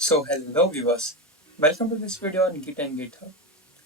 So hello viewers, welcome to this video on Git and GitHub.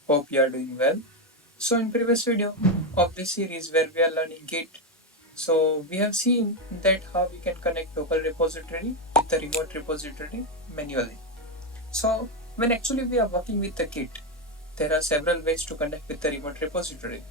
Hope you are doing well. So in previous video of this series where we are learning Git, so we have seen that how we can connect local repository with the remote repository manually. So when actually we are working with the Git, there are several ways to connect with the remote repository.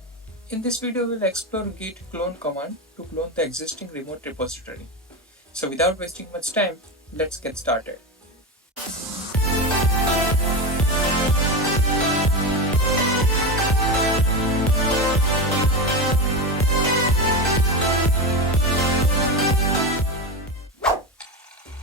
In this video we will explore Git clone command to clone the existing remote repository. So without wasting much time, let's get started.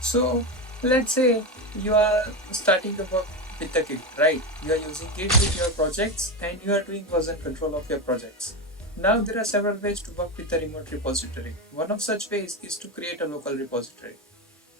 So let's say you are starting to work with the Git, right? You are using Git with your projects and you are doing version control of your projects. Now there are several ways to work with the remote repository. One of such ways is to create a local repository.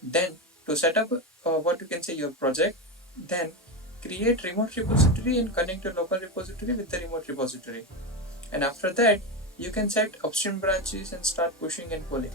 Then to set up what you can say your project, then create remote repository and connect your local repository with the remote repository. And after that, you can set upstream branches and start pushing and pulling.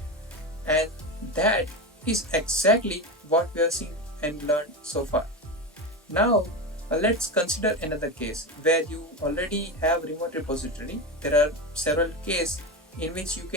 And that is exactly what we have seen and learned so far. Now let's consider another case where you already have remote repository. There are several cases in which you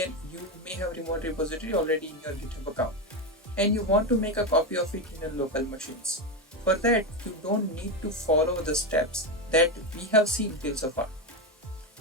may have remote repository already in your GitHub account and you want to make a copy of it in your local machines. For that, you don't need to follow the steps that we have seen till so far.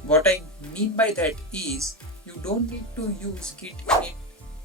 What I mean by that is you don't need to use git init,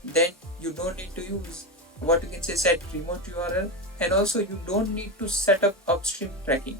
then you don't need to use what you can say set remote URL, and also you don't need to set up upstream tracking.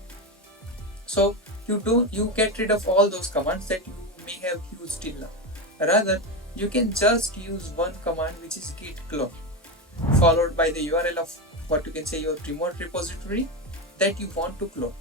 So you get rid of all those commands that you may have used till now. Rather, you can just use one command, which is git clone, followed by the URL of what you can say your remote repository that you want to clone.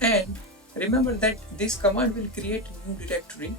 And remember that this command will create a new directory,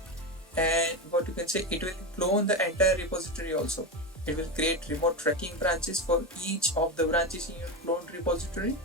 and what you can say it will clone the entire repository also. It will create remote tracking branches for each of the branches in your cloned repository.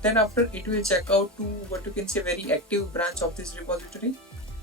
Then after, it will check out to what you can say very active branch of this repository.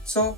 So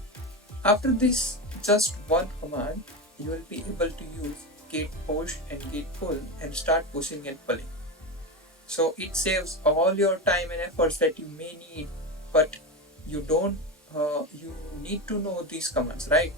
after this just one command, you will be able to use git push and git pull and start pushing and pulling. So it saves all your time and efforts that you may need, but you need to know these commands, right?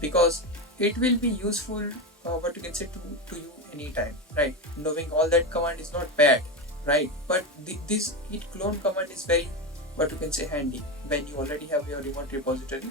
Because it will be useful what you can say to you anytime, right? Knowing all that command is not bad, right? But this git clone command is very what you can say handy when you already have your remote repository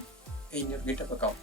in your GitHub account.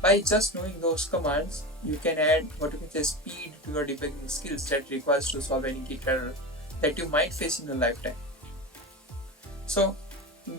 By just knowing those commands, you can add what you can say speed to your debugging skills that requires to solve any Git error that you might face in your lifetime. So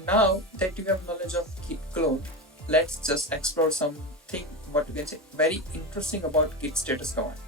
now that you have knowledge of git clone, let's just explore something what you can say very interesting about git status command.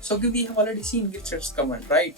So we have already seen git status command, right?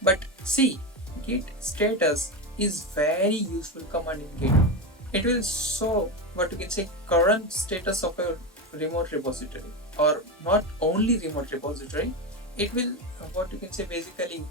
But see, git status is very useful command in Git. It will show what you can say current status of a remote repository, or not only remote repository. It will what you can say basically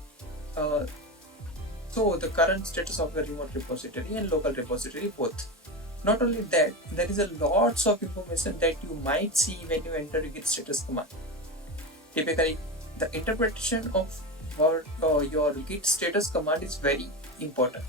show the current status of the remote repository and local repository both. Not only that, there is a lots of information that you might see when you enter a git status command. Typically, the interpretation of your git status command is very important.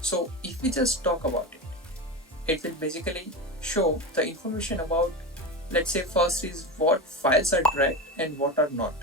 So if we just talk about it, it will basically show the information about, let's say first is what files are dragged and what are not.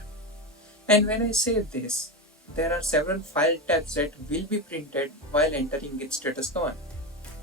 And when I say this, there are several file tabs that will be printed while entering git status command.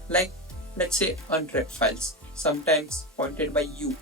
Like let's say undragged files, sometimes pointed by U.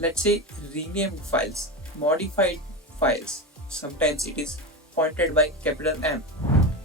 Let's say renamed files, modified files, sometimes it is pointed by capital M.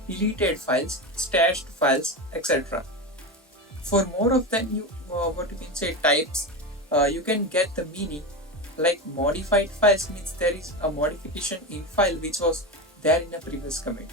Deleted files, stashed files, etc. For more of them, what you can say types, you can get the meaning. Like modified files means there is a modification in file which was there in the previous commit.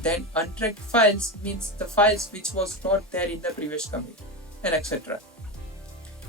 Then untracked files means the files which was not there in the previous commit, and etc.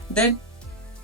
Then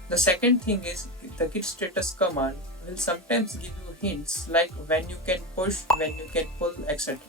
the second thing is the git status command will sometimes give you hints like when you can push, when you can pull, etc.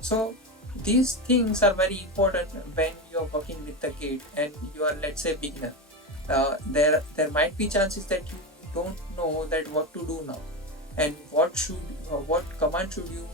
So these things are very important when you are working with the Git and you are, let's say, beginner. There might be chances that you don't know that what to do now. and what command should you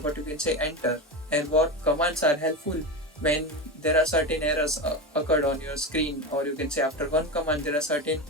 what you can say enter, and what commands are helpful when there are certain errors occurred on your screen, or you can say after one command there are certain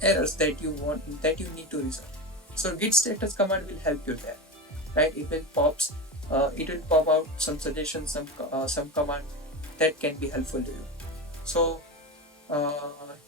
errors that you need to resolve. So git status command will help you there, right? It will pop out some suggestions, some command that can be helpful to you. So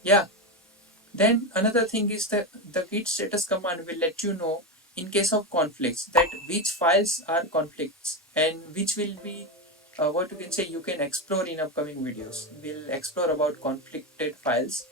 yeah, then another thing is that the git status command will let you know in case of conflicts that which files are conflicts, and which will be what you can say you can explore in upcoming videos. We'll explore about conflicted files,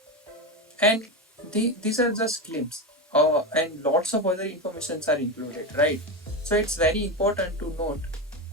and these are just glimpses, and lots of other informations are included, right? So it's very important to note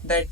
that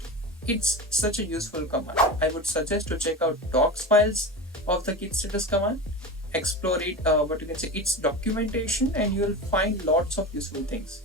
it's such a useful command. I would suggest to check out docs files of the git status command, explore it, what you can say its documentation, and you will find lots of useful things.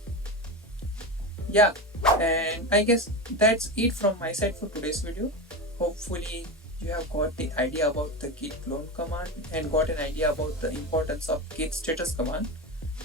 Yeah, and I guess that's it from my side for today's video. Hopefully you have got the idea about the git clone command and got an idea about the importance of git status command.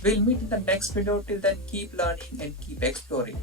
We'll meet in the next video. Till then, keep learning and keep exploring.